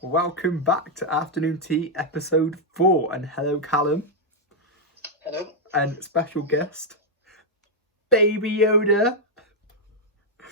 Welcome back to Afternoon Tea episode 4, and hello Callum. Hello. And special guest, Baby Yoda.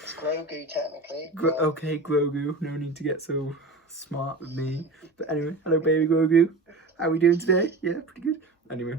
It's Grogu technically. Okay, Grogu, no need to get so smart with me. But anyway, hello Baby Grogu. How are we doing today? Yeah, pretty good. Anyway.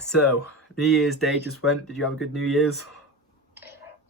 So, New Year's Day just went. Did you have a good New Year's?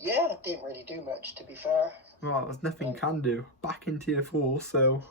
Yeah, I didn't really do much, to be fair. Well, there's nothing you can do. Back in Tier 4, so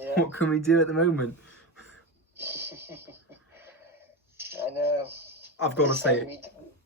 Yeah. what can we do at the moment? I know. I've got to say,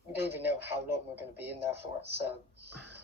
we don't even know how long we're going to be in there for, so.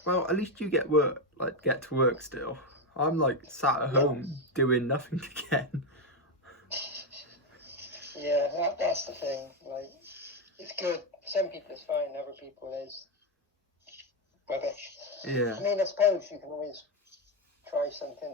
Well, at least you get to work still. I'm sat at home doing nothing again. Yeah, that's the thing. It's good. For some people it's fine, other people is rubbish. Yeah. I mean, I suppose you can always try something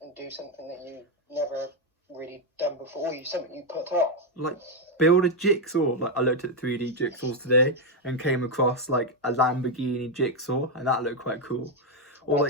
and do something that you never really done before. Something you put off. Build a jigsaw. I looked at 3D jigsaws today and came across a Lamborghini jigsaw, and that looked quite cool. Or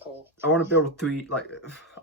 cool. I want to build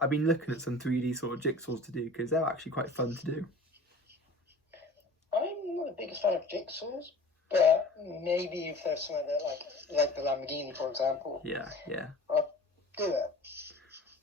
I've been looking at some 3D sort of jigsaws to do because they're actually quite fun to do. I'm not the biggest fan of jigsaws, but maybe if there's something that like the Lamborghini, for example. Yeah. I'll do it.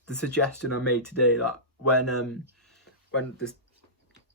The suggestion I made today that when this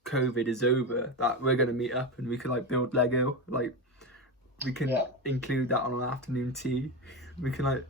COVID is over, that we're gonna meet up and we can build Lego. We can include that on our afternoon tea. We can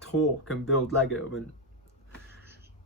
talk and build Lego, and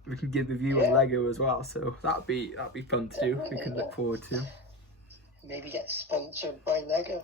we can give a view on Lego as well. So that'd be fun to do. We can look forward to. Maybe get sponsored by Lego.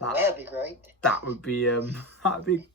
That'd be great. That would be that'd be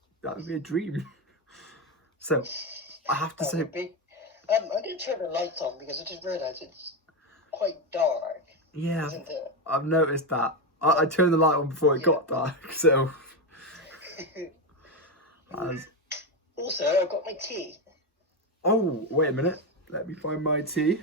a dream. So I have to say, I'm going to turn the lights on because I just realised it's quite dark. Yeah, isn't it? I've noticed that. I turned the light on before it got dark, so. Also, I've got my tea. Oh, wait a minute. Let me find my tea.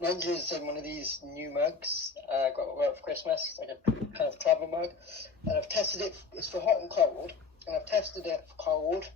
Mine's is in one of these new mugs. I got it for Christmas, like a kind of travel mug. And I've tested it. It's for hot and cold. And I've tested it for cold.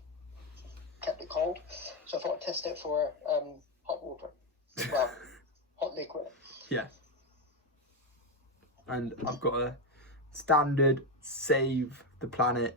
Kept it cold. So I thought I'd test it for hot water. Well, hot liquid. Yeah. And I've got a standard Save the Planet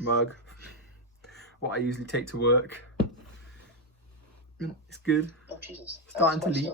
mug. What I usually take to work. It's good. Oh, Jesus. Starting to leak.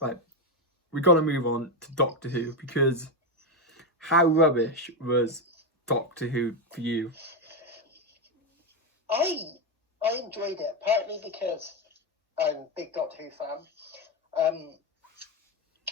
Right. We got to move on to Doctor Who, because how rubbish was Doctor Who for you? I enjoyed it, partly because I'm a big Doctor Who fan.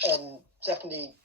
And secondly,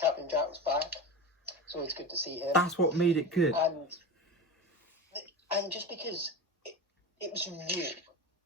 Captain Jack was back. It's always good to see him. That's what made it good. And just because it was new.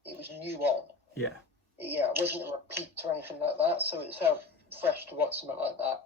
It was new on. Yeah. Yeah, it wasn't a repeat or anything like that, so it felt fresh to watch something like that.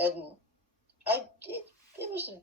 And it wasn't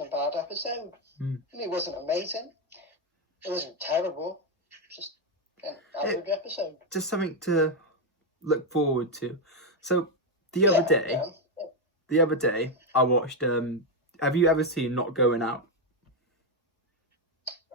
a bad episode. I mean, it wasn't amazing. It wasn't terrible. Just an average episode. Just something to look forward to. So the other day I watched have you ever seen Not Going Out?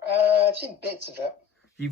I've seen bits of it. You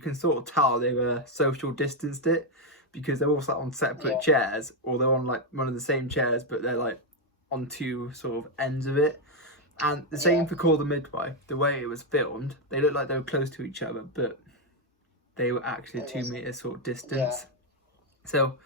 can sort of tell they were social distanced it, because they're all sat on separate chairs, or they're on one of the same chairs, but they're on two sort of ends of it. And the same for Call the Midwife. The way it was filmed, they looked like they were close to each other, but they were actually 2 meters sort of distance. So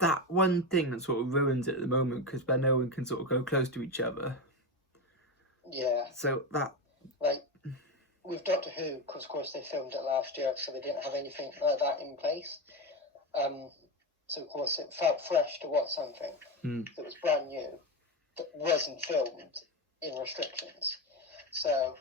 that one thing that sort of ruins it at the moment, because where no one can sort of go close to each other. Yeah. So that with Doctor Who, because of course they filmed it last year, so they didn't have anything like that in place. So of course it felt fresh to watch something that was brand new, that wasn't filmed in restrictions. So,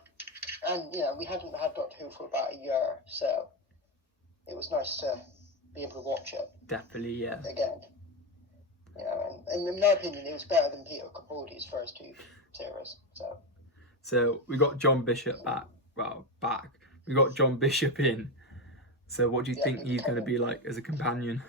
and we hadn't had Doctor Who for about a year, so it was nice to be able to watch it. Definitely, yeah. Again. And in my opinion, it was better than Peter Capaldi's first two series. So we got John Bishop back. We got John Bishop in. So what do you think he's going to be like as a companion?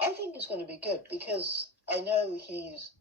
I think it's going to be good, because I know he's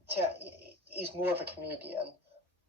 more of a comedian,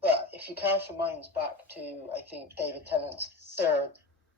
but if you cast your minds back to, I think, David Tennant's third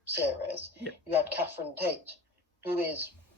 series, Yeah. you had Catherine Tate,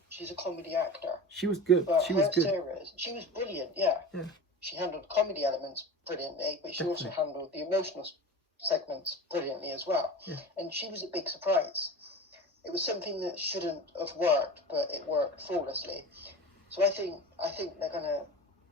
she's a comedy actor. She was good. But she her was good. series, she was brilliant, yeah. She handled the comedy elements brilliantly, but she also handled the emotional segments brilliantly as well. Yeah. And she was a big surprise. It was something that shouldn't have worked, but it worked flawlessly. So I think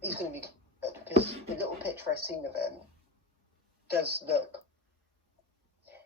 he's gonna be good, because the little picture I've seen of him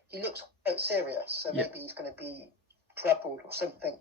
he looks quite serious, so maybe he's gonna be troubled or something.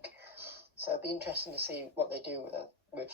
So it'd be interesting to see what they do with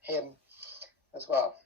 him as well.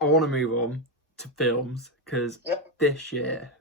I want to move on to films, because this year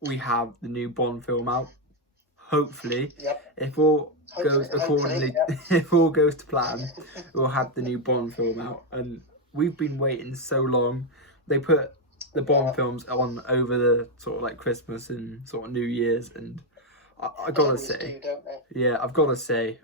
we have the new Bond film out. Hopefully, if all goes accordingly, if all goes to plan, we'll have the new Bond film out. And we've been waiting so long. They put the Bond films on over the sort of like Christmas and sort of New Year's, and I gotta say, I've gotta say,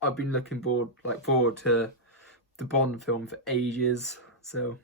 I've been looking forward to the Bond film for ages. So,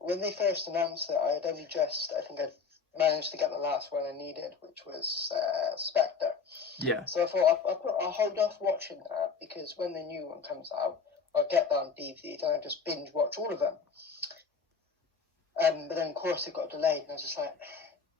when they first announced it, I think I managed to get the last one I needed, which was Spectre. Yeah. So I thought I'll hold off watching that, because when the new one comes out, I'll get that on DVD and I'll just binge watch all of them. But then of course it got delayed, and I was just like,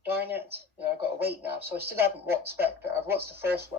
darn it, I've got to wait now. So I still haven't watched Spectre. I've watched the first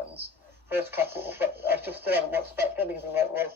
couple, but I still haven't watched Spectre, because I'm like, well,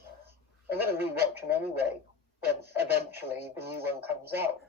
I'm going to rewatch them anyway when eventually the new one comes out.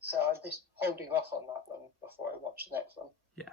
So I'm just holding off on that one before I watch the next one. Yeah.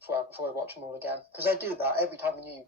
Before I watch them all again, because I do that every time a new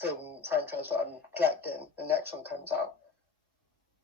film franchise that I'm collecting, the next one comes out,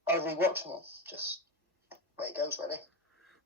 I rewatch them all. Just way it goes, really.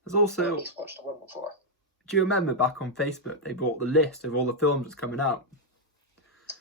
There's also, I at least watched the one before. Do you remember back on Facebook they brought the list of all the films that's coming out?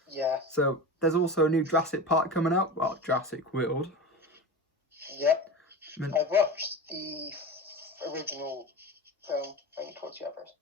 Yeah. So there's also a new Jurassic Park coming out. Well, Jurassic World. Yep. I've watched the original film. I need to watch the others.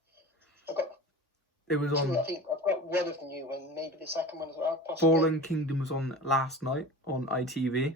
I think I've got one of the new ones, maybe the second one as well, possibly. Fallen Kingdom was on last night on ITV.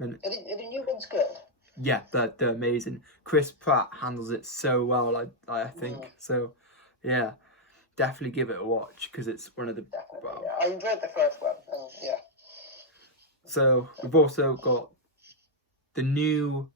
Are the new ones good? Yeah, they're amazing. Chris Pratt handles it so well, I think. So, yeah, definitely give it a watch, because it's one of the... Yeah. I enjoyed the first one, and yeah. So, we've also got the new...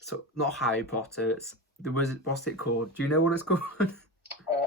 So, not Harry Potter, it's the Wizard... What's it called? Do you know what it's called?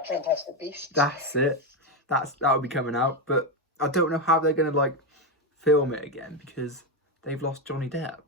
Fantastic Beasts. That's it. That'll be coming out, but I don't know how they're going to, film it again, because they've lost Johnny Depp.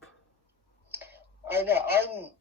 I know.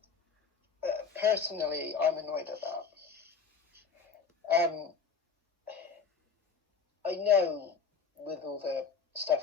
Personally, I'm annoyed at that. I know with all the stuff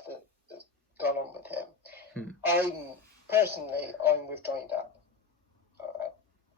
that's gone on with him, I'm with Johnny Depp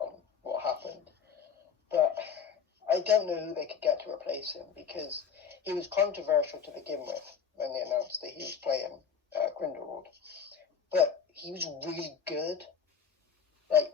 on what happened, but I don't know who they could get to replace him, because he was controversial to begin with when they announced that he was playing Grindelwald, but he was really good.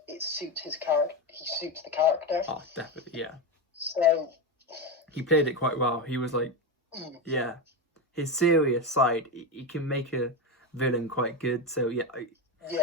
It suits his character. He suits the character. Oh, definitely, yeah. So he played it quite well. He was yeah, his serious side. He can make a villain quite good. So yeah,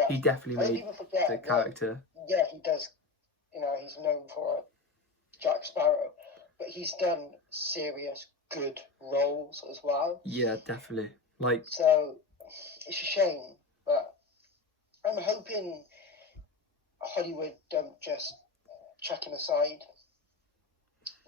he definitely made the character. Yeah, he does. He's known for Jack Sparrow, but he's done serious, good roles as well. Yeah, definitely. So it's a shame, but I'm hoping Hollywood don't just chuck him aside,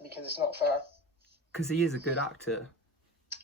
because it's not fair. Because he is a good actor.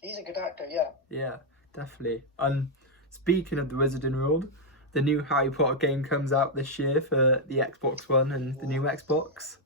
He's a good actor, yeah. Yeah, definitely. And speaking of the Wizarding World, the new Harry Potter game comes out this year for the Xbox One and the new Xbox.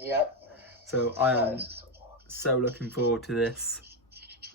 Yep. So I am so looking forward to this.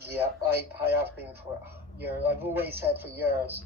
Yeah, I have been for years. I've always said for years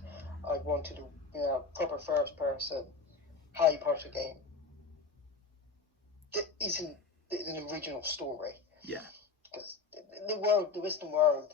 I wanted a proper first person Harry Potter game that isn't an original story. Yeah. Because the Wizarding World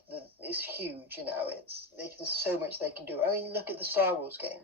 is huge. There's so much they can do. I mean, look at the Star Wars game,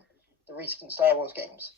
the recent Star Wars games,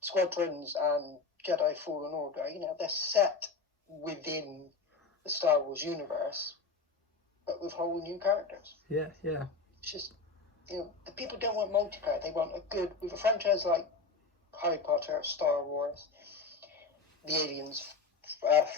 Squadrons and Jedi Fallen Order. They're set within the Star Wars universe, but with whole new characters. Yeah. It's just, the people don't want multiplayer. They want with a franchise like Harry Potter, Star Wars, the Aliens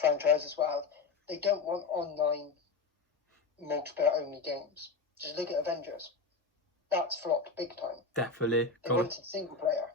franchise as well. They don't want online multiplayer only games. Just look at Avengers. That's flopped big time. Definitely. They wanted single player.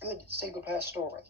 Good single player story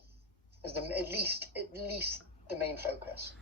is at least the main focus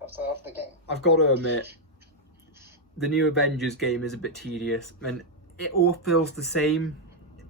of the game. I've got to admit, the new Avengers game is a bit tedious, and it all feels the same.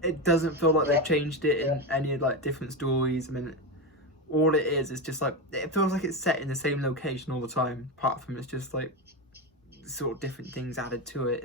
It doesn't feel like they've changed it in any like different stories. I mean, all it is just like, it feels like it's set in the same location all the time. Apart from it's just like sort of different things added to it.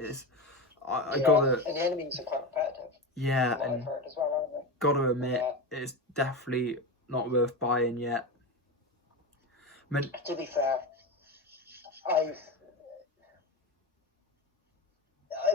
I gotta. And the enemies are quite repetitive. Yeah, and I've heard as well, aren't they? Gotta admit, it's definitely not worth buying yet. I mean, to be fair, I've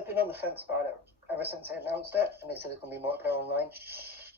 been on the fence about it ever since they announced it, and they said it's going to be multiplayer online.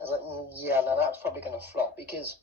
I was like, yeah, no, that's probably going to flop, because,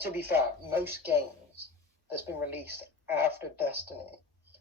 to be fair, most games that's been released after Destiny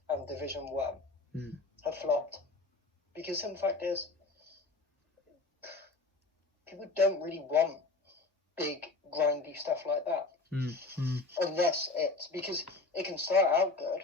and Division 1 have flopped. Because some fact is, people don't really want big, grindy stuff like that. Unless it's, because it can start out good,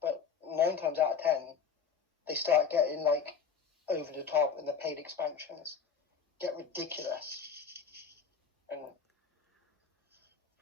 but 9 times out of 10, they start getting like over the top, and the paid expansions get ridiculous. And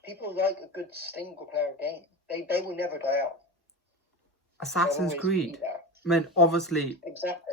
people like a good single player game. They will never die out. Assassin's Creed. I mean, obviously,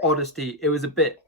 Odyssey, it was a bit,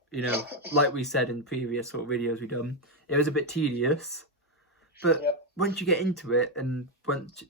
like we said in previous sort of videos we've done, it was a bit tedious. But once you get into it, and once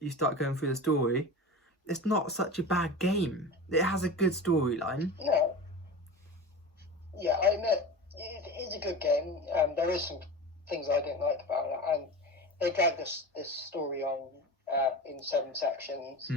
you start going through the story, it's not such a bad game. It has a good storyline. No. Yeah, I admit, it is a good game. There is some things I didn't like about it, and they dragged this story on in 7 sections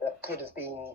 that could have been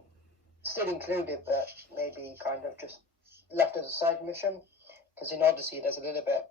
still included, but maybe kind of just left as a side mission. Because in Odyssey, there's a little bit,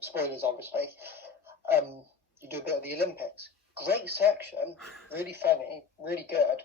spoilers obviously, you do a bit of the Olympics. Great section, really funny, really good,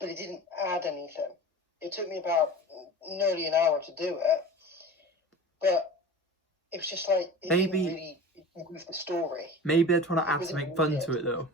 but it didn't add anything. It took me about nearly an hour to do it, but it was just like, it didn't really move the story. Maybe they're trying to add something fun to it, though.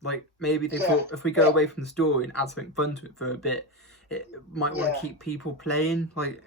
Like, maybe they thought, if we go away from the story and add something fun to it for a bit, it might want to keep people playing. Like,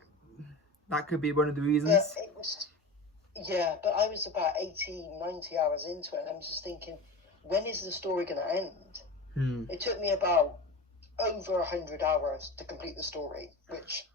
that could be one of the reasons. But I was about 80, 90 hours into it, and I'm just thinking, when is the story going to end? It took me about over 100 hours to complete the story, which,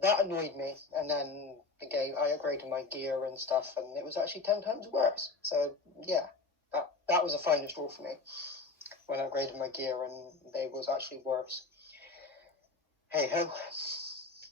that annoyed me. And then the game, I upgraded my gear and stuff, and it was actually 10 times worse. So, yeah. That was a final straw for me, when I upgraded my gear and they was actually worse. Hey ho.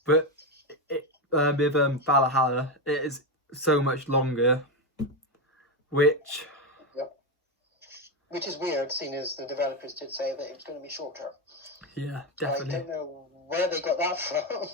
But with Valhalla, it is so much longer, which is weird, seeing as the developers did say that it was going to be shorter. Yeah, definitely. I don't know where they got that from.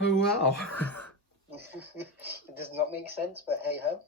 Oh wow. It does not make sense, but hey ho.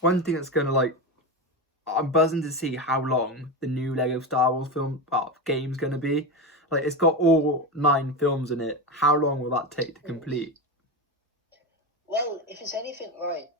One thing that's going to I'm buzzing to see how long the new Lego Star Wars game's going to be. Like, it's got all 9 films in it. How long will that take to complete? Well, if it's anything like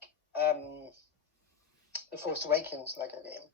The Force Awakens Lego game,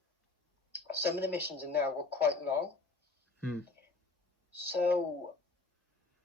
some of the missions in there were quite long. So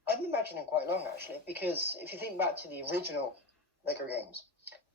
I'm imagining quite long, actually, because if you think back to the original Lego games,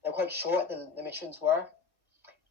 they're quite short, the missions were.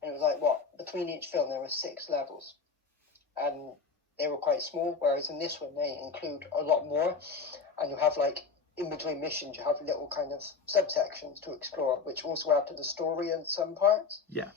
And it was like, between each film there were 6 levels. And they were quite small, whereas in this one they include a lot more. And you have, in between missions, you have little kind of subsections to explore, which also add to the story in some parts. Yeah.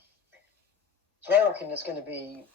So I reckon it's going to be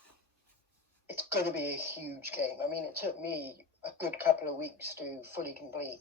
a huge game. I mean, it took me a good couple of weeks to fully complete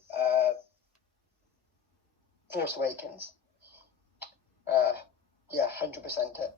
Force Awakens. 100% it.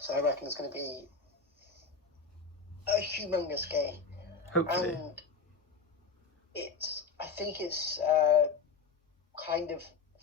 So I reckon it's going to be a humongous game. Hopefully. And I think it's kind of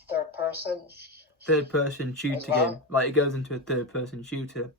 third person shooter game. Like, it goes into a third person shooter.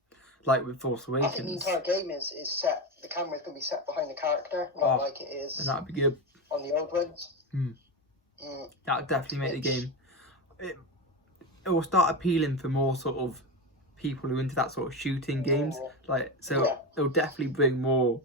like with Force I think the Awakens. entire game is set. The camera's going to be set behind the character, not like it is. And that'd be good on the old ones. That'd definitely make the game. It will start appealing for more sort of people who are into that sort of shooting games. Like, so it'll definitely bring more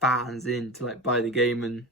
fans in to like buy the game and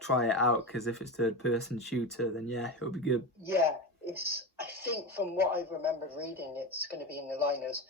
try it out. Because if it's third-person shooter, then yeah, it'll be good. Yeah, it's. I think from what I remembered reading, it's going to be in the line as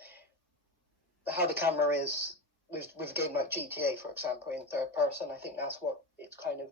how the camera is with a game like GTA, for example, in third person. I think that's what it's kind of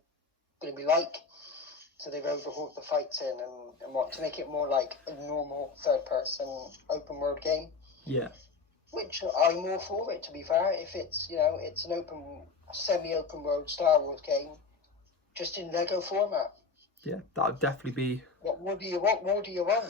going to be like. So they've overhauled the fights in and what to make it more like a normal third person open world game. Yeah. Which I'm all for it, to be fair. If it's it's an semi-open world Star Wars game, just in Lego format. Yeah, that would definitely be. What more do you want?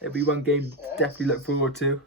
It'll be one game to definitely look forward to.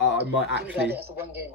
I might actually. That's the one game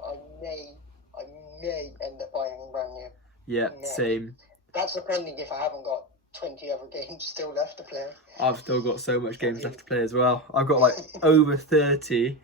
I may end up buying brand new. Yeah, same. That's depending if I haven't got 20 other games still left to play. I've still got so much games left to play as well. I've got like over 30.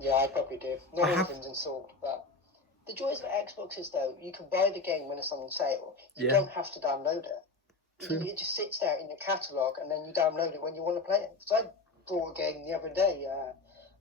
Yeah, I probably do. Not everything's installed, but the joys of Xbox is though you can buy the game when it's on sale. You don't have to download it. True. It just sits there in your catalogue, and then you download it when you want to play it. So I bought a game the other day,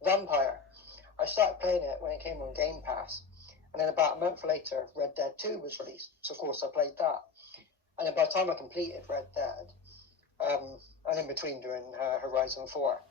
Vampire. I started playing it when it came on Game Pass, and then about a month later, Red Dead 2 was released. So of course I played that, and then by the time I completed Red Dead, and in between doing Horizon 4.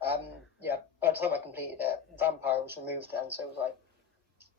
By the time I completed it, Vampire was removed then, so it was like,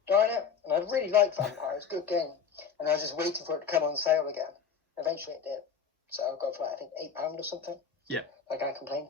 darn it. And I really liked Vampire, it's a good game. And I was just waiting for it to come on sale again. Eventually it did. So I got for like, I think £8 or something. Yeah. I can't complain.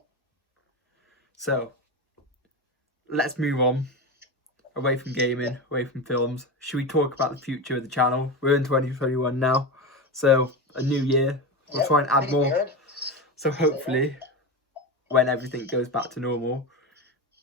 So, let's move on. Away from gaming, away from films. Should we talk about the future of the channel? We're in 2021 now. So, a new year. We'll try and add more. Weird. So hopefully, when everything goes back to normal,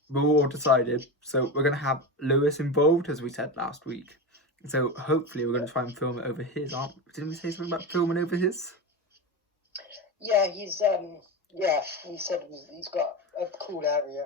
we're all decided. So we're going to have Lewis involved, as we said last week. So hopefully we're going to try and film it over his. Didn't we say something about filming over his? Yeah, he said he's got a cool area.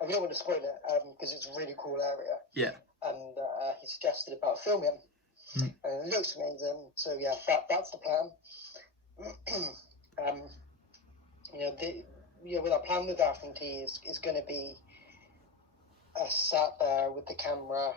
I don't want to spoil it because it's a really cool area. Yeah. And he suggested about filming. And it looks amazing. So yeah, that's the plan. With our plan with Afternoon Tea is going to be sat there with the camera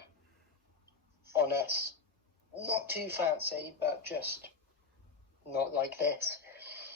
on us. Not too fancy, but just not like this.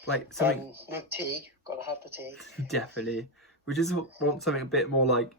Like something with tea, gotta have the tea. Definitely. We just want something a bit more like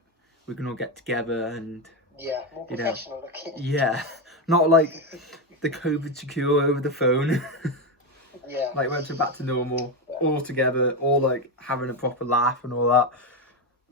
we can all get together and more professional looking. Yeah, not like the COVID secure over the phone. Yeah. Like once we're back to normal, all together, all like having a proper laugh and all that.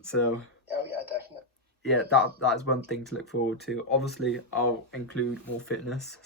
So. Oh yeah, definitely. Yeah, that is one thing to look forward to. Obviously, I'll include more fitness,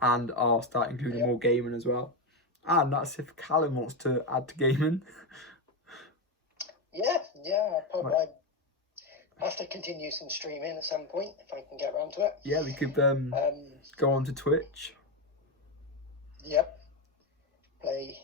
and I'll start including more gaming as well. And that's if Callum wants to add to gaming. Yeah, I have to continue some streaming at some point if I can get around to it. Yeah, we could go on to Twitch. Yep. Play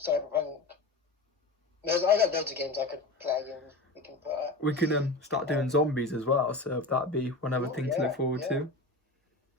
Cyberpunk. I got loads of games I could play and we can put. We can start doing zombies as well, so that'd be one other thing to look forward to.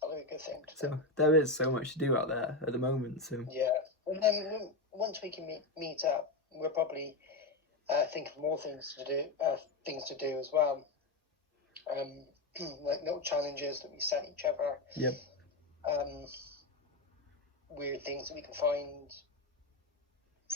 That'll be a good thing. So there is so much to do out there at the moment. So yeah, and then once we can meet up, we'll probably think of more things to do as well. Like little challenges that we set each other. Yep. Weird things that we can find.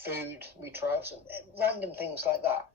Food we try, some random things like that.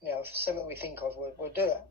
If something we think of, we'll do it.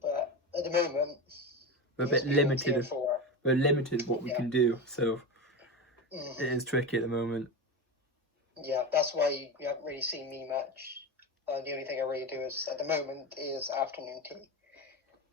But at the moment, we're a bit limited. We're limited what we can do, so it is tricky at the moment. Yeah, that's why you haven't really seen me much. The only thing I really do at the moment is afternoon tea.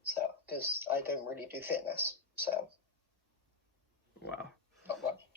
So, because I don't really do fitness, so. Wow.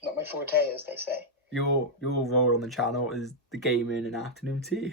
Not my forte, as they say. Your role on the channel is the gaming and afternoon tea.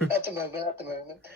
At the moment.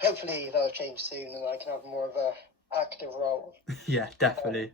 Hopefully that'll change soon and I can have more of a active role. Yeah, definitely.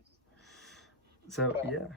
So yeah.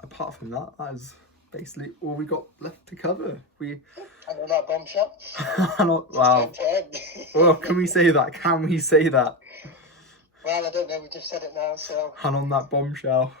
Apart from that, that's basically all we got left to cover. And on that bombshell. Wow. Well, can we say that? Can we say that? Well, I don't know. We just said it now, so. And on that bombshell,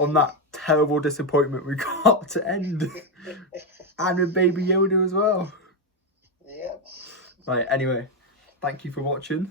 on that terrible disappointment, we got to end. And with Baby Yoda as well. Yep. Right. Anyway, thank you for watching.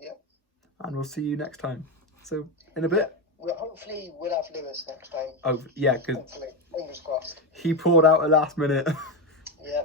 Yep. And we'll see you next time. So in a bit. Well, hopefully we'll have Lewis next time. Oh yeah, because hopefully, fingers crossed. He pulled out at last minute. Yeah.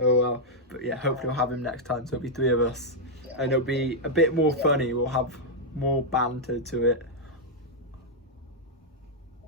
Oh well, but yeah, hopefully we'll have him next time. So it'll be 3 of us, yeah. And it'll be a bit more funny. We'll have more banter to it.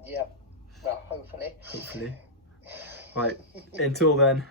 Yeah. Well, hopefully. Hopefully. Right. Until then,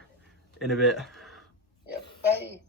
in a bit. Yeah. Bye.